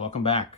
welcome back.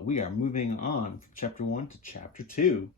We are moving on from chapter 1 to chapter 2.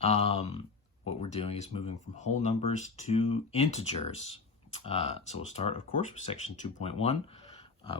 What we're doing is moving from whole numbers to integers. So we'll start, of course, with section 2.1,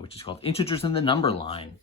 which is called Integers in the Number Line.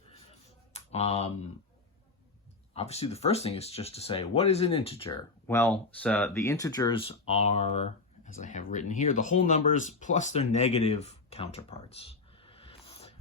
Obviously, the first thing is just to say, what is an integer? Well, so the integers are, as I have written here, the whole numbers plus their negative counterparts.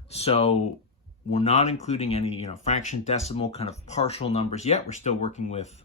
So we're not including any, fraction, decimal, kind of partial numbers yet. We're still working with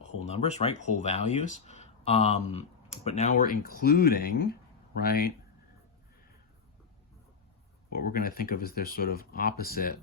whole numbers, right? Whole values. But now we're including, right, what we're going to think of as their sort of opposite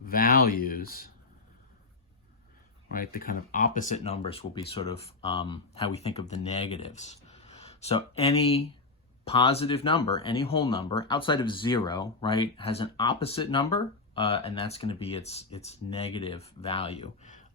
values, right? The kind of opposite numbers will be sort of how we think of the negatives. So any positive number, any whole number outside of 0, right, has an opposite number, and that's going to be its negative value.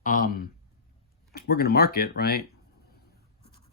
We're going to mark it, right?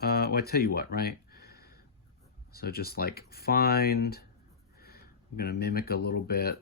Well, I tell you what, right? So just like find, I'm going to mimic a little bit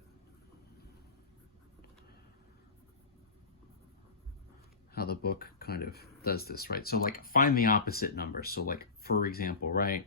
how the book kind of does this, right? So like find the opposite number. So like, for example, right,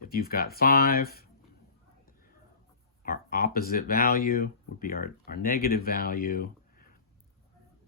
if you've got 5, our opposite value would be our negative value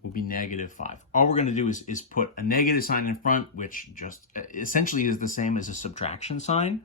will be -5. All we're going to do is put a negative sign in front, which just essentially is the same as a subtraction sign,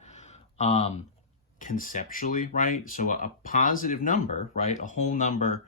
conceptually, right? So a positive number, right, a whole number,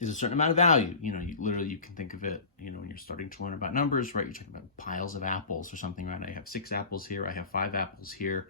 is a certain amount of value. You can think of it, when you're starting to learn about numbers, right? You're talking about piles of apples or something, right? I have 6 apples here. I have 5 apples here.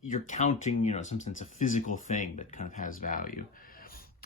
You're counting, some sense of physical thing that kind of has value.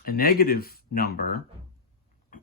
A negative number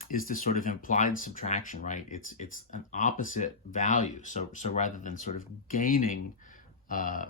is this sort of implied subtraction, right? It's an opposite value. So rather than sort of gaining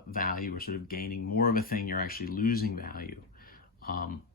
value or sort of gaining more of a thing, you're actually losing value.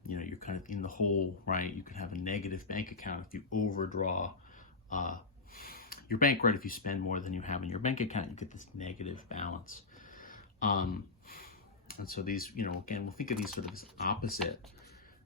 You're kind of in the hole, right? You can have a negative bank account if you overdraw your bank, right? If you spend more than you have in your bank account, you get this negative balance. And so these, again, we'll think of these sort of as opposite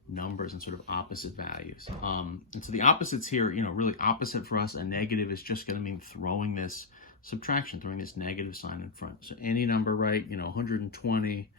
numbers and sort of opposite values. And so the opposites here, really opposite for us, a negative is just going to mean throwing this subtraction, throwing this negative sign in front. So any number, right, 120,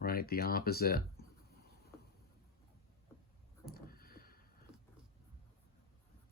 right, the opposite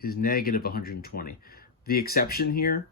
is -120. The exception here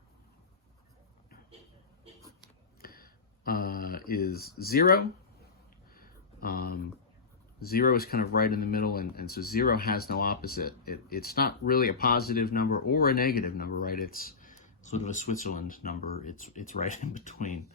is 0. 0 is kind of right in the middle, and so 0 has no opposite. It's not really a positive number or a negative number, right? It's sort of a Switzerland number. It's right in between.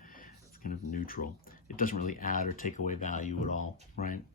It's kind of neutral. It doesn't really add or take away value at all, right?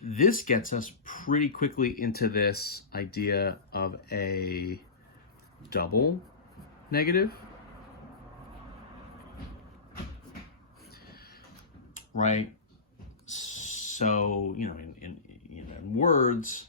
This gets us pretty quickly into this idea of a double negative, right? So, in words,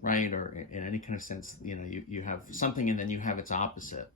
right, or in any kind of sense, you have something and then you have its opposite,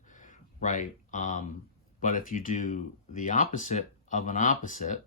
right? But if you do the opposite of an opposite,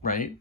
right,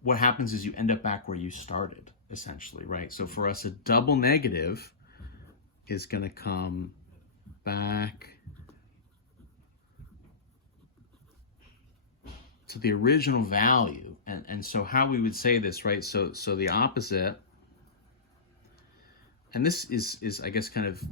what happens is you end up back where you started, essentially, right? So for us, a double negative is going to come back to the original value. And so how we would say this, right? So the opposite, and this is I guess kind of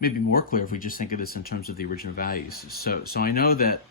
maybe more clear if we just think of this in terms of the original values. So I know that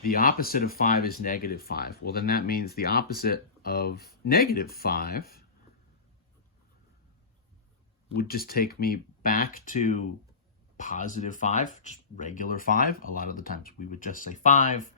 the opposite of 5 is -5. Well, then that means the opposite of -5 would just take me back to +5, just regular 5. A lot of the times we would just say 5.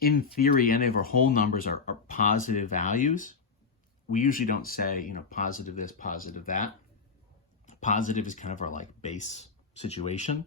In theory, any of our whole numbers are positive values. We usually don't say, positive this, positive that. Positive is kind of our like base situation.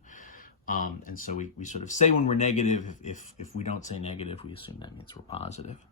And so we sort of say when we're negative. If we don't say negative, we assume that means we're positive.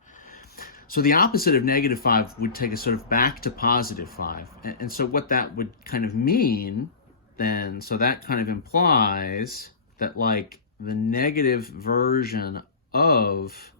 So the opposite of -5 would take us sort of back to +5. And so what that would kind of mean then, so that kind of implies that like the negative version of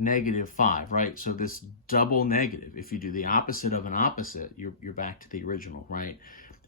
-5, right? So this double negative, if you do the opposite of an opposite, you're back to the original, right?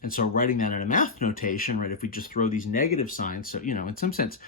And so writing that in a math notation, right, if we just throw these negative signs, so, you know, in some sense,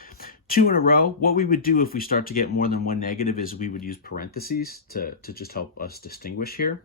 2 in a row, what we would do if we start to get more than one negative is we would use parentheses to just help us distinguish here,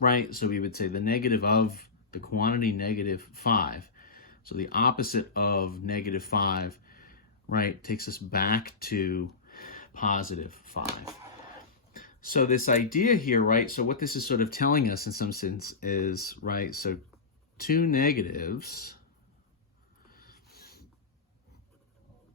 right? So we would say the negative of the quantity -5. So the opposite of -5, right, takes us back to +5. So this idea here, right, so what this is sort of telling us in some sense is, right, so 2 negatives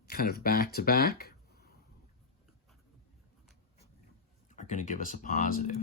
kind of back to back are going to give us a positive.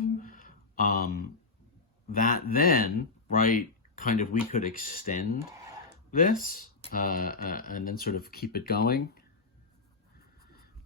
That then, right, kind of we could extend this and then sort of keep it going.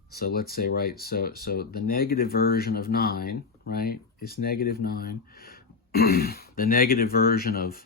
So let's say, right, so the negative version of 9, right, is -9. The negative version of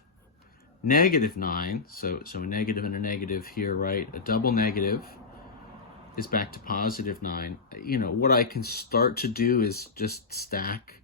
-9, so a negative and a negative here, right, a double negative is back to +9. You know, what I can start to do is just stack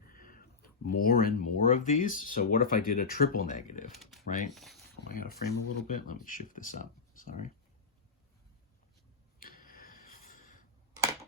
more and more of these. So what if I did a triple negative, right? Oh, I gotta frame a little bit. Let me shift this up, sorry.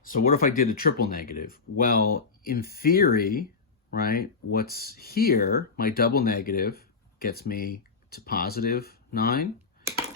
So what if I did a triple negative? Well, in theory, right, what's here, my double negative gets me to +9,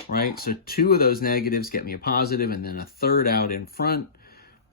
right? So 2 of those negatives get me a positive, and then a third out in front,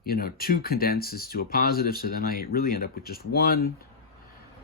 you know, 2 condenses to a positive, so then I really end up with just 1.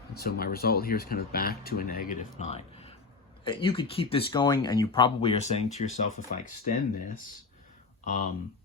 And so my result here is kind of back to a -9. You could keep this going, and you probably are saying to yourself, if I extend this,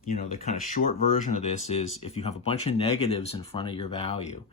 you know, the kind of short version of this is if you have a bunch of negatives in front of your value,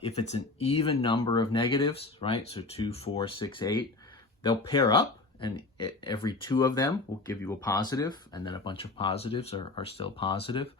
if it's an even number of negatives, right, so 2, 4, 6, 8, they'll pair up, and every 2 of them will give you a positive, and then a bunch of positives are still positive.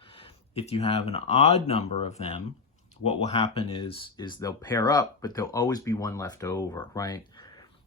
If you have an odd number of them, what will happen is they'll pair up, but there'll always be one left over, right?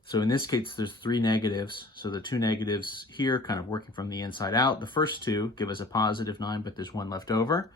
So in this case, there's 3 negatives. So the 2 negatives here, kind of working from the inside out. The first 2 give us a +9, but there's 1 left over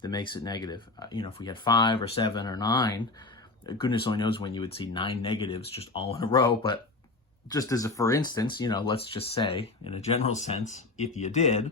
that makes it negative. You know, if we had 5 or 7 or 9, goodness only knows when you would see 9 negatives just all in a row. But just as a for instance, you know, let's just say, in a general sense, if you did,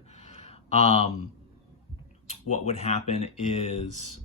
what would happen is,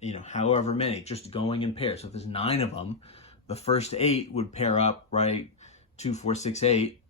you know, however many, just going in pairs. So if there's 9 of them, the first 8 would pair up, right? 2, 4, 6, 8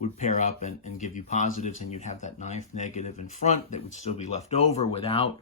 would pair up and give you positives, and you'd have that 9th negative in front that would still be left over without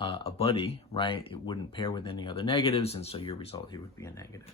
a buddy, right? It wouldn't pair with any other negatives, and so your result here would be a negative.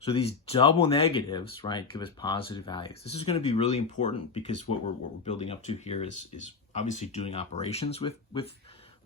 So these double negatives, right, give us positive values. This is going to be really important because what we're building up to here is obviously doing operations with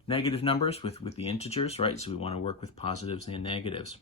negative numbers, with the integers, right? So we want to work with positives and negatives.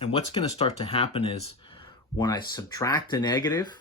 And what's going to start to happen is when I subtract a negative,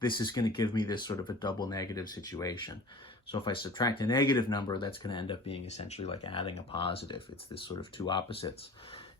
this is going to give me this sort of a double negative situation. So if I subtract a negative number, that's going to end up being essentially like adding a positive. It's this sort of 2 opposites.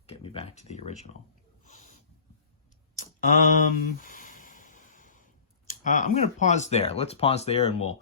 Get me back to the original. I'm going to pause there. Let's pause there, and we'll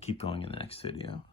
keep going in the next video.